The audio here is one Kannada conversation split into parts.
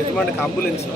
ಯಜಮಾನಕ್ಕೆ ಆಂಬುಲೆನ್ಸ್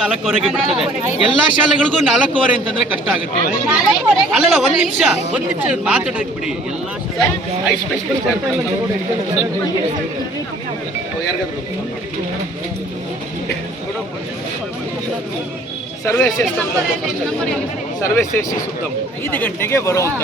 ನಾಲ್ಕೂವರೆಗೆ ಬಿಡ್ತದೆ. ಎಲ್ಲಾ ಶಾಲೆಗಳಿಗೂ 4:15 ಅಂತಂದ್ರೆ ಕಷ್ಟ ಆಗುತ್ತೆ. ಅಲ್ಲಲ್ಲ, ಒಂದ್ ನಿಮಿಷ ಮಾತಾಡೋಕೆ ಬಿಡಿ. ಎಲ್ಲಾ ಸರ್ವೇ ಸೇರಿಸಿ ಸುತ್ತಮ್ 5 ಗಂಟೆಗೆ ಬರುವಂತ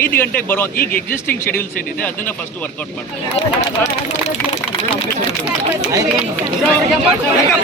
5 ಗಂಟೆಗೆ ಬರುವಂತ ಈಗ ಎಕ್ಸಿಸ್ಟಿಂಗ್ ಶೆಡ್ಯೂಲ್ಸ್ ಏನಿದೆ ಅದನ್ನ ಫಸ್ಟ್ ವರ್ಕೌಟ್ ಮಾಡ್ತಾರೆ.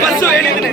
ಬಸ್ಸು ಹೇಳಿದ್ರೆ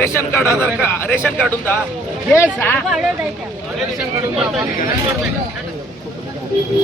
ration card Aadhaar card ration card ಉಂಟಾ?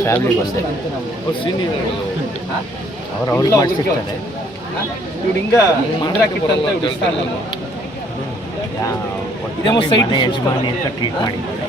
ಫ್ಯಾಮಿಲಿ ಬಸ್ ಅವ್ರು ಮಾಡಿಸಿರ್ತಾರೆ. ಇವ್ರು ಹಿಂಗ ಮಂಡ್ರಾಕಿಟ್ಟಂತ ಯಜಮಾನಿ ಅಂತ ಟ್ರೀಟ್ ಮಾಡಿದ್ದಾರೆ.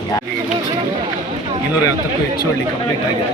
250ಕ್ಕೂ ಹೆಚ್ಚು ಹಳ್ಳಿ ಕಂಪ್ಲೀಟ್ ಆಗಿದೆ.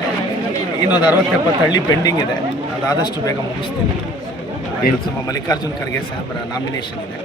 ಇನ್ನೊಂದು 60-70 ಹಳ್ಳಿ ಪೆಂಡಿಂಗ್ ಇದೆ. ಅದಾದಷ್ಟು ಬೇಗ ಮುಗಿಸ್ತೀನಿ. ನಮ್ಮ ಮಲ್ಲಿಕಾರ್ಜುನ್ ಖರ್ಗೆ ಸಾಹೇಬರ ನಾಮಿನೇಷನ್ ಇದೆ.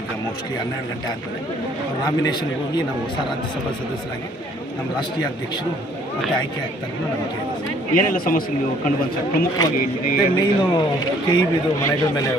ಈಗ ಮೋಸ್ಟ್ಲಿ 12 ಗಂಟೆ ಆಗ್ತದೆ. ಅವ್ರ ನಾಮಿನೇಷನ್ಗೆ ಹೋಗಿ ನಾವು ಹೊಸ ರಾಜ್ಯಸಭಾ ಸದಸ್ಯರಾಗಿ ನಮ್ಮ ರಾಷ್ಟ್ರೀಯ ಅಧ್ಯಕ್ಷರು ಮತ್ತೆ ಆಯ್ಕೆ ಆಗ್ತಾರೆ ಅನ್ನೋ ನಂಬಿಕೆ ಇದೆ. ಏನೆಲ್ಲ ಸಮಸ್ಯೆಗಳು ಕಂಡು ಬಂದ ಸರ್? ಪ್ರಮುಖವಾಗಿ ಮೇಯ್ನು KEBದು ಮನೆಗಳ ಮೇಲೆ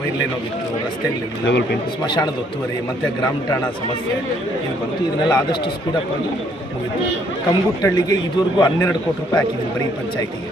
ವೈರ್ಲೈನ್ ಹೋಗಿತ್ತು, ರಸ್ತೆಗಳಿತ್ತು, ಸ್ಮಶಾನದ ಒತ್ತುವರಿ ಮತ್ತು ಗ್ರಾಮ ಠಾಣಾ ಸಮಸ್ಯೆ ಇಲ್ಲಿ ಬಂತು. ಇದನ್ನೆಲ್ಲ ಆದಷ್ಟು ಸ್ಪೀಡಪ್ ಆಗಿ ಮುಗಿತು. ಕಮ್ಗುಟ್ಟಹಳ್ಳಿಗೆ ಇದುವರೆಗೂ 12 ಕೋಟಿ ರೂಪಾಯಿ ಹಾಕಿದ್ದೀನಿ ಬರೀ ಪಂಚಾಯತಿಗೆ.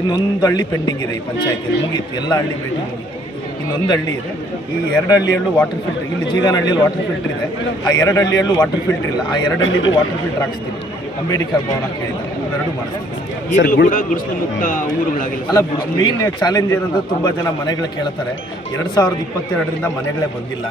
ಇನ್ನೊಂದು ಹಳ್ಳಿ ಪೆಂಡಿಂಗ್ ಇದೆ ಈ ಪಂಚಾಯತಿಯಲ್ಲಿ. ಮುಗೀತು, ಎಲ್ಲ ಹಳ್ಳಿ ಭೇಟಿ ಮುಗೀತು. ಇನ್ನೊಂದು ಹಳ್ಳಿ ಇದೆ. ಈ 2 ಹಳ್ಳಿಯಲ್ಲೂ ವಾಟರ್ ಫಿಲ್ಟರ್, ಇಲ್ಲಿ ಜೀಗನಹಳ್ಳಿಯಲ್ಲಿ ವಾಟರ್ ಫಿಲ್ಟರ್ ಇದೆ. ಆ 2 ಹಳ್ಳಿಯಲ್ಲೂ ವಾಟರ್ ಫಿಲ್ಟರ್ ಇಲ್ಲ. ಆ 2 ಹಳ್ಳಿಗೂ ವಾಟರ್ ಫಿಲ್ಟರ್ ಹಾಕ್ಸ್ತೀನಿ. ಅಂಬೇಡ್ಕರ್ ಭವನ ಕೇಳಿದ ಅವೆರಡು ಮಾಡಿಸ್ತೀನಿ. ಅಲ್ಲ, ಮೇನ್ ಚಾಲೆಂಜ್ ಏನಂದ್ರೆ ತುಂಬ ಜನ ಮನೆಗಳು ಕೇಳ್ತಾರೆ. 2022ರಿಂದ ಮನೆಗಳೇ ಬಂದಿಲ್ಲ.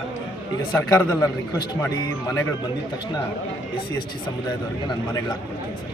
ಈಗ ಸರ್ಕಾರದಲ್ಲಿ ನಾನು ರಿಕ್ವೆಸ್ಟ್ ಮಾಡಿ ಮನೆಗಳು ಬಂದಿದ ತಕ್ಷಣ SC/ST ಸಮುದಾಯದವರಿಗೆ ನಾನು ಮನೆಗಳು ಹಾಕ್ಕೊಡ್ತೀನಿ ಸರ್.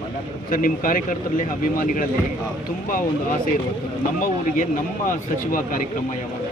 ನಿಮ್ಮ ಕಾರ್ಯಕರ್ತರಲ್ಲಿ ಅಭಿಮಾನಿಗಳಲ್ಲಿ ತುಂಬ ಒಂದು ಆಸೆ ಇರುವಂಥದ್ದು, ನಮ್ಮ ಊರಿಗೆ ನಮ್ಮ ಸಚಿವ ಕಾರ್ಯಕ್ರಮ ಯಾವಾಗ?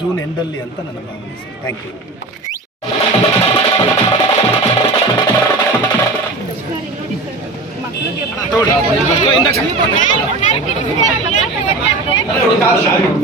ಜೂನ್ ಎಂಡಲ್ಲಿ ಅಂತ ನನ್ನ ಭಾವನೆ ಸರ್. Thank you.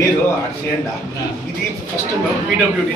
మీరు చేయండి. ఇది ఫస్ట్ PWD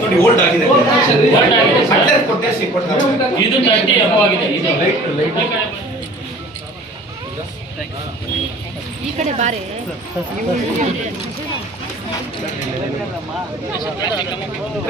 ನೋಡಿ ಓಲ್ಡ್ ಆಗಿದೆ. ಕೊಟ್ಟೇಸಿ ಕೊಡ್ತಾರೆ. ಇದು 30 ಅಬೋ ಆಗಿದೆ. ಇದು ಲೈಟ್ ಈ ಕಡೆ ಬಾರೆ.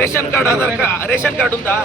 Ration card Aadhaar card ration card ಉಂಟಾ?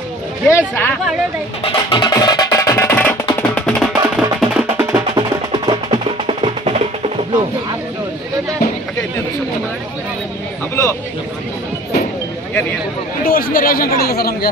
ಇದು ವರ್ಷದಿಂದ ರೇಷನ್ ಕಾರ್ಡ್ ಇಲ್ಲ ಸರ್ ನಮಗೆ.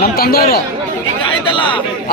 ನಮ್ಮ ತಂದೆಯವರು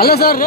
ಅಲ್ಲ ಸರ್.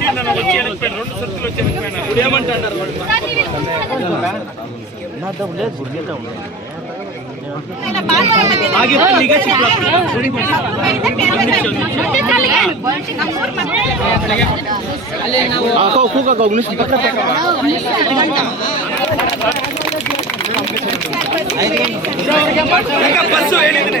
ಬಸ್ಸು ಹೇಳಿದ್ರೆ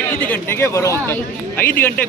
5 ಗಂಟೆಗೆ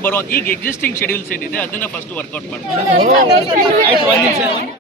ಬರುವಂತ ಈಗ ಎಕ್ಸಿಸ್ಟಿಂಗ್ ಶೆಡ್ಯೂಲ್ಸ್ ಏನಿದೆ ಅದನ್ನ ಫಸ್ಟ್ ವರ್ಕೌಟ್ ಮಾಡ್ತಾರೆ.